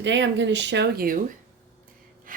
Today I'm going to show you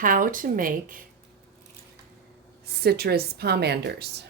how to make citrus pomanders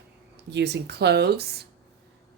using cloves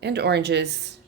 and oranges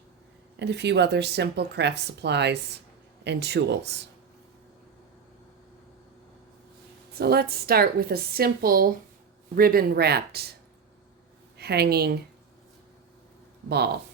and a few other simple craft supplies and tools. So let's start with a simple ribbon wrapped hanging ball.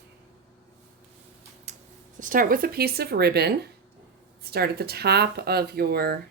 So start with a piece of ribbon. Start at the top of your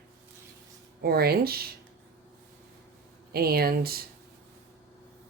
orange and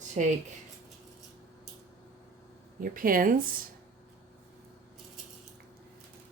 take your pins,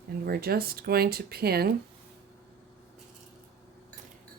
and we're just going to pin.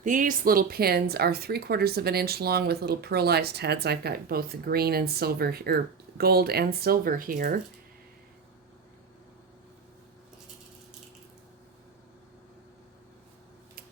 These little pins are 3/4 of an inch long with little pearlized heads. I've got both the green and silver, or gold and silver here.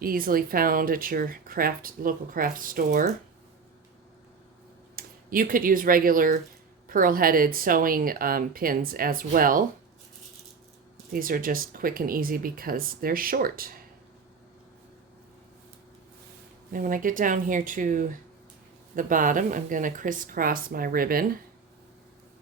Easily found at your local craft store. You could use regular pearl-headed sewing pins as well. These are just quick and easy because they're short. And when I get down here to the bottom, I'm going to crisscross my ribbon,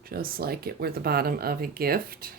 just like it were the bottom of a gift.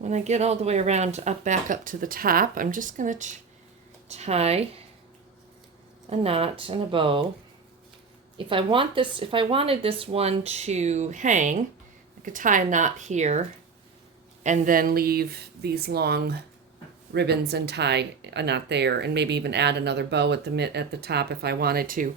When I get all the way around back up to the top, I'm just going to tie a knot and a bow. If I wanted this one to hang, I could tie a knot here and then leave these long ribbons and tie a knot there, and maybe even add another bow at the top if I wanted to.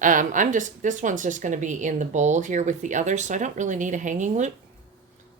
This one's just going to be in the bowl here with the others, so I don't really need a hanging loop.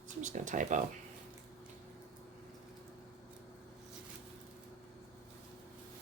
So I'm just going to tie a bow.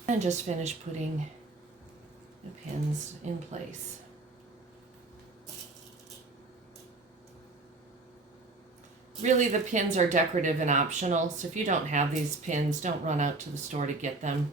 And just finish putting the pins in place. Really, the pins are decorative and optional, so if you don't have these pins, don't run out to the store to get them.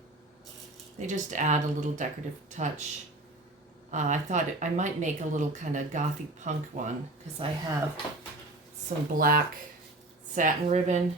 They just add a little decorative touch. I thought I might make a little kind of gothy punk one, because I have some black satin ribbon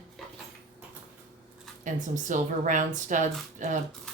and some silver round stud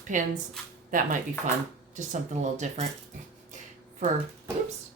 pins. That might be fun. Just something a little different for, oops.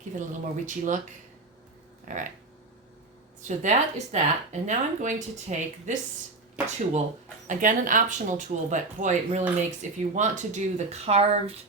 Give it a little more witchy look. All right. So that is that. And now I'm going to take this tool, again, an optional tool, but boy, it really makes, if you want to do the carved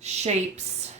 shapes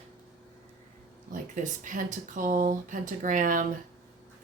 like this pentagram,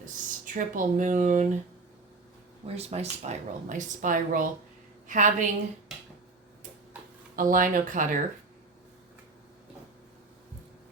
this triple moon. Where's my spiral? My spiral. Having a lino cutter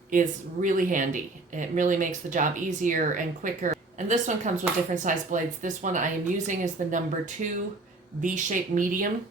is really handy. It really makes the job easier and quicker. And this one comes with different size blades. This one I am using is the number 2 V-shaped medium.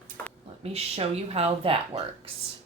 Let me show you how that works.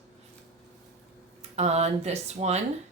On this one,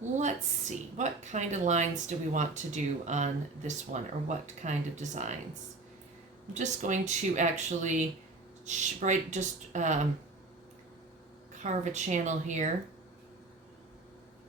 let's see, what kind of lines do we want to do on this one, or what kind of designs? I'm just going to actually carve a channel here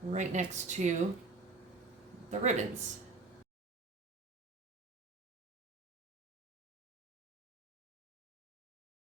right next to the ribbons.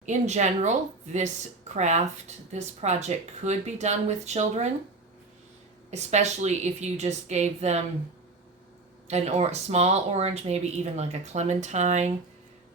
In general, this project could be done with children, especially if you just gave them a small orange, maybe even like a clementine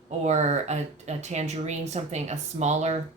or a tangerine, a smaller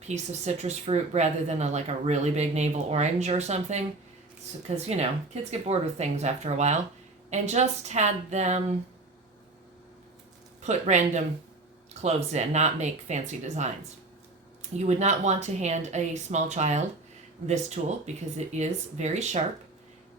piece of citrus fruit rather than like a really big navel orange or something. Because, kids get bored with things after a while. And just had them put random cloves in, not make fancy designs. You would not want to hand a small child this tool because it is very sharp,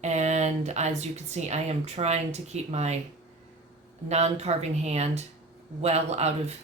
and as you can see, I am trying to keep my non-carving hand well out of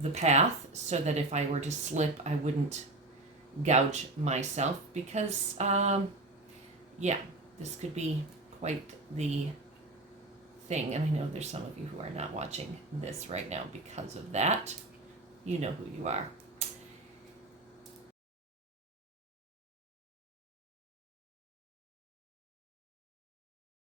the path so that if I were to slip, I wouldn't gouge myself, because yeah, this could be quite the thing. And I know there's some of you who are not watching this right now because of that. You know who you are.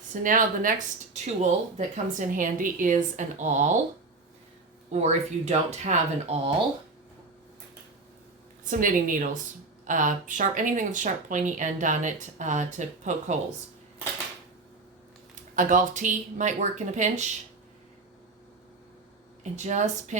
So now the next tool that comes in handy is an awl, or if you don't have an awl, some knitting needles, sharp, anything with sharp pointy end on it to poke holes. A golf tee might work in a pinch. And just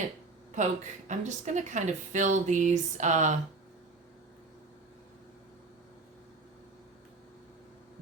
poke. I'm just going to kind of fill these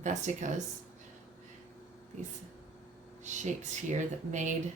vesicas, these shapes here that made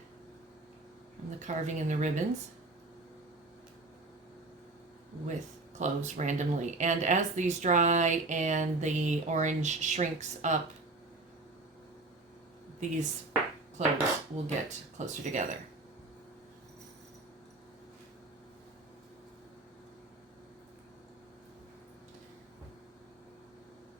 from the carving and the ribbons, with cloves randomly. And as these dry and the orange shrinks up, these cloves will get closer together.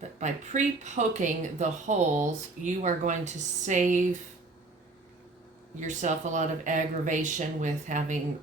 But by pre-poking the holes, you are going to save yourself a lot of aggravation with having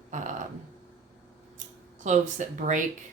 cloves that break,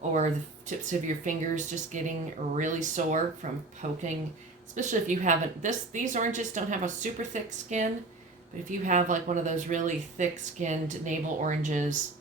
or the tips of your fingers just getting really sore from poking. Especially if you haven't, these oranges don't have a super thick skin, but if you have like one of those really thick skinned navel oranges,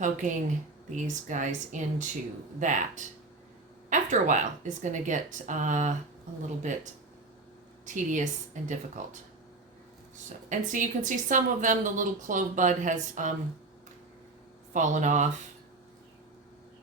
poking these guys into that after a while is going to get a little bit tedious and difficult. So you can see some of them, the little clove bud has fallen off,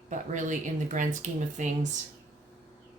but really in the grand scheme of things,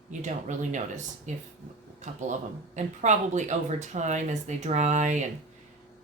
you don't really notice if a couple of them. And probably over time as they dry and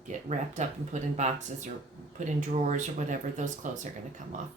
get wrapped up and put in boxes or put in drawers or whatever, those cloves are going to come off.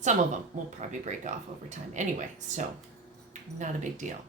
Some of them will probably break off over time anyway, so not a big deal.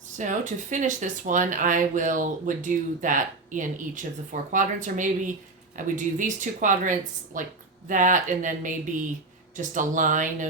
So to finish this one, I would do that in each of the 4 quadrants, or maybe I would do these 2 quadrants like that, and then maybe just a line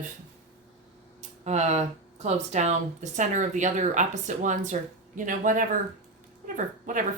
of cloves down the center of the other opposite ones, or whatever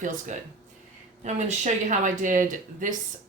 feels good. And I'm going to show you how I did this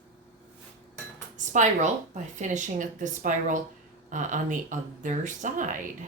spiral by finishing the spiral on the other side.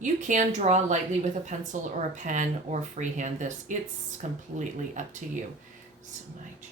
You can draw lightly with a pencil or a pen or freehand this. It's completely up to you. So alright.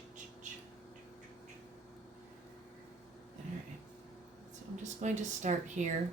So I'm just going to start here.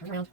Turn around.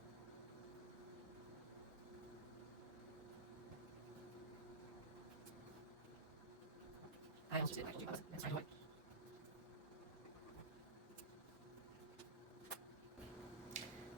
I also did actually that's right away.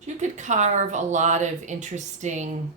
You could carve a lot of interesting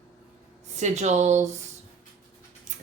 sigils,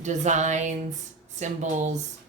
designs, symbols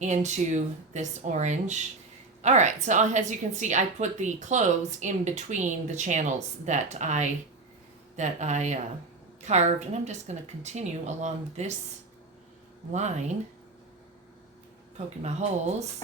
into this orange. All right, so as you can see, I put the cloves in between the channels that I carved, and I'm just going to continue along this line, poking my holes.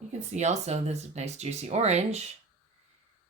You can see also there's a nice juicy orange.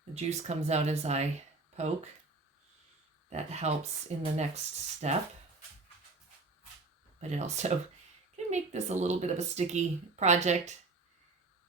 The juice comes out as I poke. That helps in the next step. But it also can make this a little bit of a sticky project,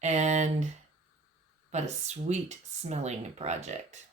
but a sweet smelling project.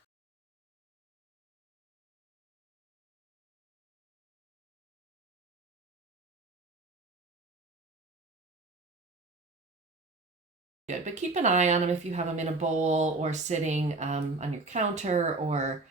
Good, but keep an eye on them if you have them in a bowl or sitting on your counter or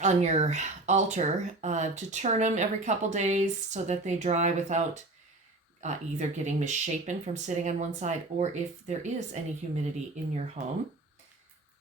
on your altar, to turn them every couple days so that they dry without either getting misshapen from sitting on one side, or if there is any humidity in your home,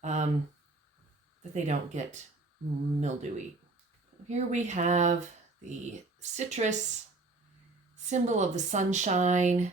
that they don't get mildewy. Here we have the citrus, symbol of the sunshine,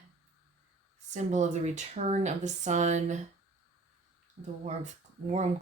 symbol of the return of the sun, the warm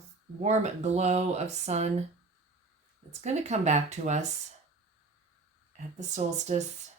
glow of sun. It's going to come back to us at the solstice.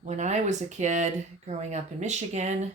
When I was a kid growing up in Michigan,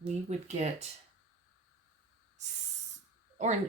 we would get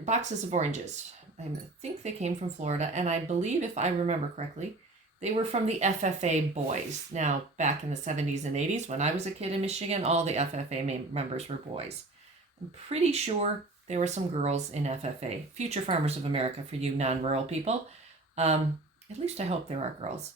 boxes of oranges. I think they came from Florida, and I believe, if I remember correctly, they were from the FFA boys. Now, back in the 70s and 80s, when I was a kid in Michigan, all the FFA members were boys. I'm pretty sure there were some girls in FFA. Future Farmers of America for you non-rural people. At least I hope there are girls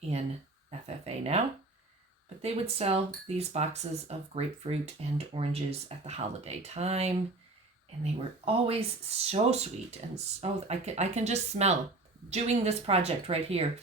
in FFA now. But they would sell these boxes of grapefruit and oranges at the holiday time. And they were always so sweet. And so I can just smell doing this project right here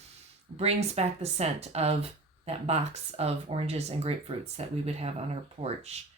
brings back the scent of that box of oranges and grapefruits that we would have on our porch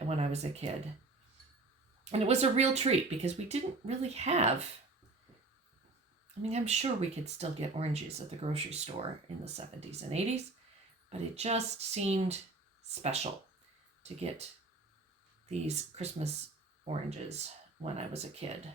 when I was a kid. And it was a real treat because we didn't really have, I mean, I'm sure we could still get oranges at the grocery store in the 70s and 80s, but it just seemed special to get these Christmas oranges when I was a kid.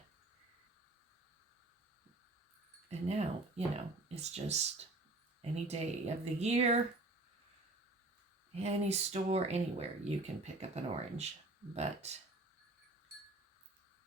And now, it's just any day of the year, any store, anywhere you can pick up an orange.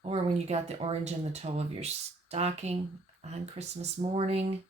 Or when you got the orange in the toe of your stocking on Christmas morning,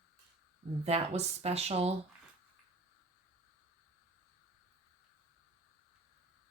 that was special.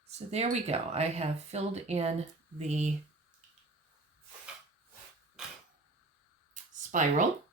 So there we go. I have filled in the spiral.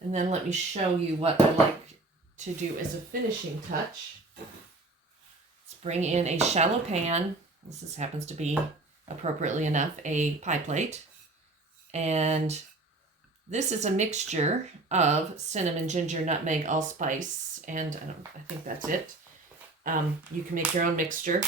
And then let me show you what I like to do as a finishing touch. Let's bring in a shallow pan. This happens to be, appropriately enough, a pie plate. And this is a mixture of cinnamon, ginger, nutmeg, allspice, and I think that's it. You can make your own mixture.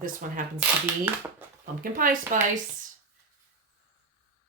This one happens to be pumpkin pie spice.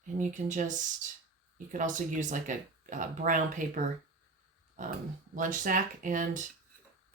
And you could also use like a brown paper lunch sack and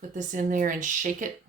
put this in there and shake it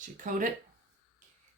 to coat it.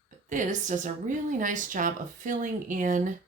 But this does a really nice job of filling in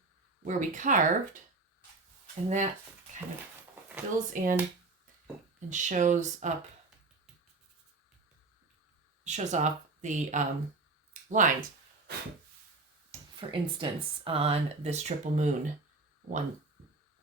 where we carved, and that kind of fills in and shows off the lines. For instance, on this triple moon one,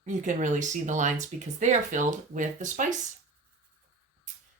you can really see the lines because they are filled with the spice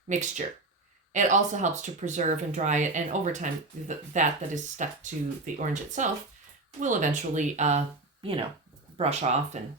mixture. It also helps to preserve and dry it, and over time, that is stuck to the orange itself will eventually, brush off and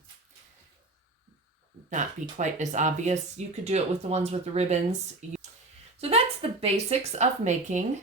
not be quite as obvious. You could do it with the ones with the ribbons. So that's the basics of making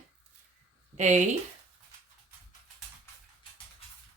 a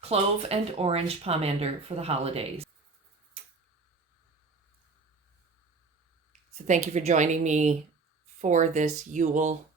clove and orange pomander for the holidays. So thank you for joining me for this Yule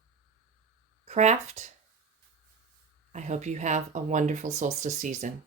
craft. I hope you have a wonderful solstice season.